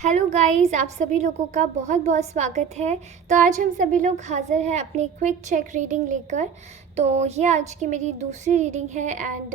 Hello guys, आप सभी लोगों का बहुत बहुत स्वागत है। तो आज हम सभी लोग हाज़िर हैं अपनी क्विक चेक रीडिंग लेकर। तो ये आज की मेरी दूसरी रीडिंग है एंड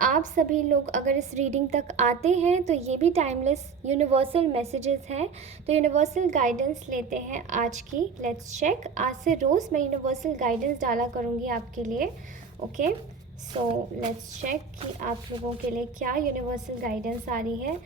आप सभी लोग अगर इस रीडिंग तक आते हैं तो ये भी टाइमलेस यूनिवर्सल मैसेजेस हैं। तो यूनिवर्सल गाइडेंस लेते हैं आज की। Let's check. आज से रोज़ मैं यूनिवर्सल गाइडेंस डाला करूँगी आपके लिए। ओके, सो लेट्स चेक कि आप लोगों के लिए क्या यूनिवर्सल गाइडेंस आ रही है।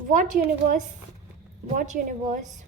What universe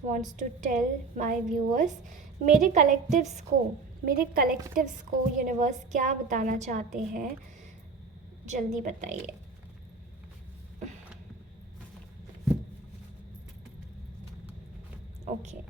wants to tell my viewers. मेरे कलेक्टिव्स को यूनिवर्स क्या बताना चाहते हैं, जल्दी बताइए। Okay,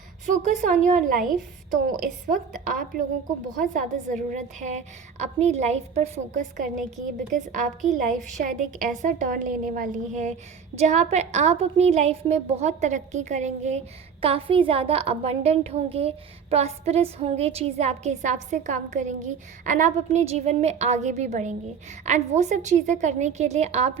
focus on your life. तो इस वक्त आप लोगों को बहुत ज़्यादा ज़रूरत है अपनी लाइफ पर फोकस करने की, बिकॉज़ आपकी लाइफ शायद एक ऐसा टर्न लेने वाली है जहाँ पर आप अपनी लाइफ में बहुत तरक्की करेंगे, काफ़ी ज़्यादा अबंडेंट होंगे, प्रॉस्परस होंगे, चीज़ें आपके हिसाब से काम करेंगी एंड आप अपने जीवन में आगे भी बढ़ेंगे। एंड वो सब चीज़ें करने के लिए आप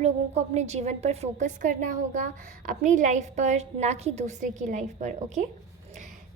लोगों को अपने जीवन पर फोकस करना होगा, अपनी लाइफ पर, ना कि दूसरे की लाइफ पर। ओके,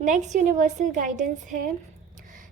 नेक्स्ट यूनिवर्सल गाइडेंस है।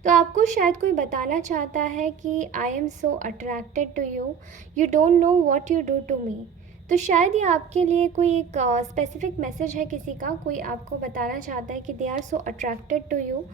तो आपको शायद कोई बताना चाहता है कि I am so attracted to you, you don't know what you do to me. तो शायद ये आपके लिए कोई एक स्पेसिफिक मैसेज है किसी का। कोई आपको बताना चाहता है कि they are so attracted to you.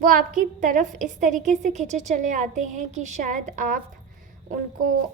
वो आपकी तरफ इस तरीके से खिंचे चले आते हैं कि शायद आप उनको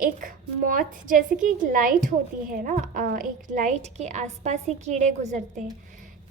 एक मौत, जैसे कि एक लाइट होती है ना, एक लाइट के आसपास ही कीड़े गुजरते हैं,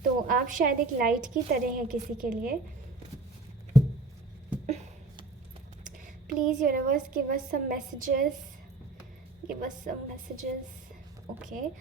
तो आप शायद एक लाइट की तरह हैं किसी के लिए। Please universe give us some messages, give us some messages. Okay,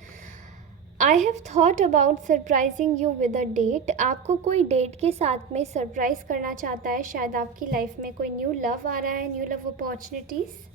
I have thought about surprising you with a date. आपको कोई डेट के साथ में सरप्राइज़ करना चाहता है। शायद आपकी लाइफ में कोई न्यू लव आ रहा है, new love opportunities.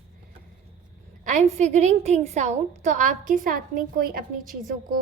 I am figuring things out. तो आपके साथ में कोई अपनी चीज़ों को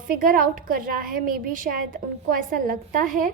फिगर आउट कर रहा है। मे बी शायद उनको ऐसा लगता है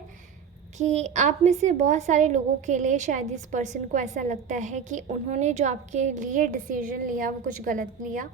कि आप में से बहुत सारे लोगों के लिए शायद इस पर्सन को ऐसा लगता है कि उन्होंने जो आपके लिए डिसीजन लिया वो कुछ गलत लिया।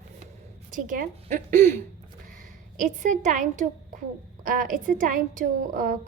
ठीक है। It's a time to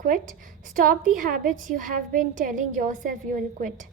quit. Stop the habits you have been telling yourself you will quit.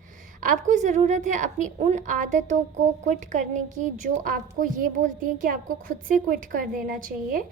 आपको ज़रूरत है अपनी उन आदतों को क्विट करने की जो आपको ये बोलती हैं कि आपको खुद से क्विट कर देना चाहिए।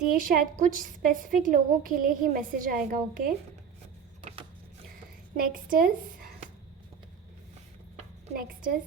तो ये शायद कुछ स्पेसिफिक लोगों के लिए ही मैसेज आएगा। Okay, next is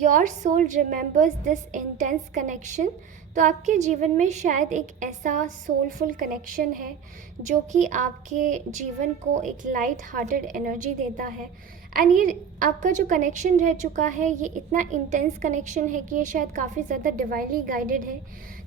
your soul remembers this intense connection. तो आपके जीवन में शायद एक ऐसा सोलफुल कनेक्शन है जो कि आपके जीवन को एक लाइट हार्टेड एनर्जी देता है। एंड ये आपका जो कनेक्शन रह चुका है, ये इतना इंटेंस कनेक्शन है कि ये शायद काफ़ी ज़्यादा डिवाइनली गाइडेड है।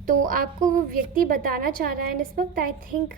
तो आपको वो व्यक्ति बताना चाह रहा है, इस वक्त आई थिंक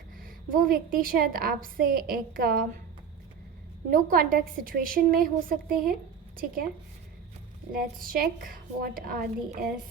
वो व्यक्ति शायद आपसे एक नो कॉन्टैक्ट सिचुएशन में हो सकते हैं। ठीक है, let's check what are these.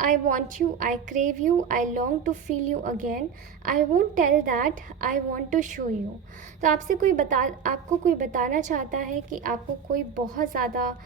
I want you, I crave you, I long to feel you again. I won't tell that, I want to show you. तो आपको कोई बताना चाहता है कि आपको कोई बहुत ज़्यादा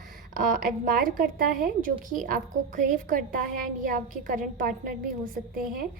एडमायर करता है, जो कि आपको क्रेव करता है, एंड ये आपके करंट पार्टनर भी हो सकते हैं।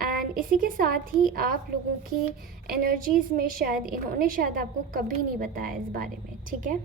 एंड इसी के साथ ही आप लोगों की एनर्जीज़ में शायद इन्होंने शायद आपको कभी नहीं बताया इस बारे में। ठीक है,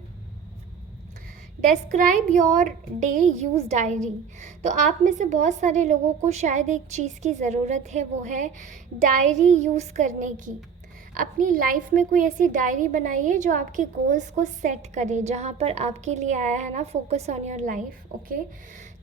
describe your day use diary. तो आप में से बहुत सारे लोगों को शायद एक चीज़ की ज़रूरत है, वो है डायरी यूज़ करने की। अपनी लाइफ में कोई ऐसी डायरी बनाइए जो आपके गोल्स को सेट करे, जहाँ पर आपके लिए आया है ना focus on your life. Okay,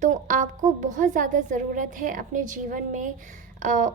तो आपको बहुत ज़्यादा ज़रूरत है अपने जीवन में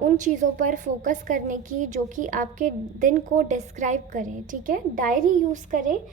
उन चीज़ों पर फोकस करने की जो कि आपके दिन को डिस्क्राइब करें। ठीक है, डायरी यूज़ करें।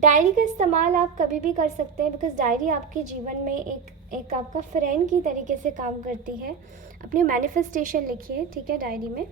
डायरी का इस्तेमाल आप कभी भी कर सकते हैं, बिकॉज डायरी आपके जीवन में एक आपका फ्रेंड की तरीके से काम करती है। अपनी मैनिफेस्टेशन लिखिए। ठीक है, डायरी में।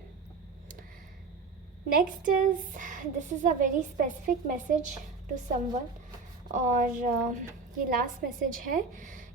Next this is a very specific message to someone, और ये लास्ट मैसेज है,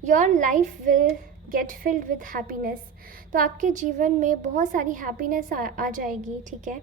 your life will get filled with happiness. तो आपके जीवन में बहुत सारी हैप्पीनेस आ जाएगी। ठीक है,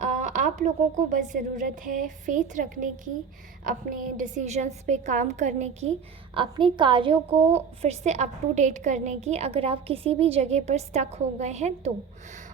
आप लोगों को बस ज़रूरत है फेथ रखने की, अपने डिसीजंस पे काम करने की, अपने कार्यों को फिर से अप टू डेट करने की, अगर आप किसी भी जगह पर स्टक हो गए हैं तो।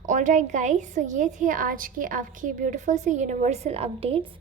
ऑलराइट गाइस, सो ये थे आज के आपके ब्यूटीफुल से यूनिवर्सल अपडेट्स।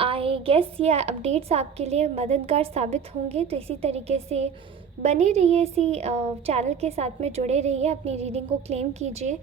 आई गेस ये अपडेट्स आपके लिए मददगार साबित होंगे, तो इसी तरीके से बने रहिए, इसी चैनल के साथ में जुड़े रहिए, अपनी रीडिंग को क्लेम कीजिए।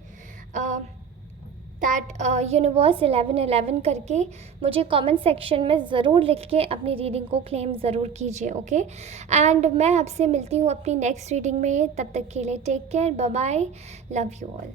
दैट यूनिवर्स 1111 करके मुझे कमेंट सेक्शन में ज़रूर लिख के अपनी रीडिंग को क्लेम ज़रूर कीजिए, ओके। एंड मैं आपसे मिलती हूँ अपनी नेक्स्ट रीडिंग में, तब तक के लिए take care, bye bye, love you all.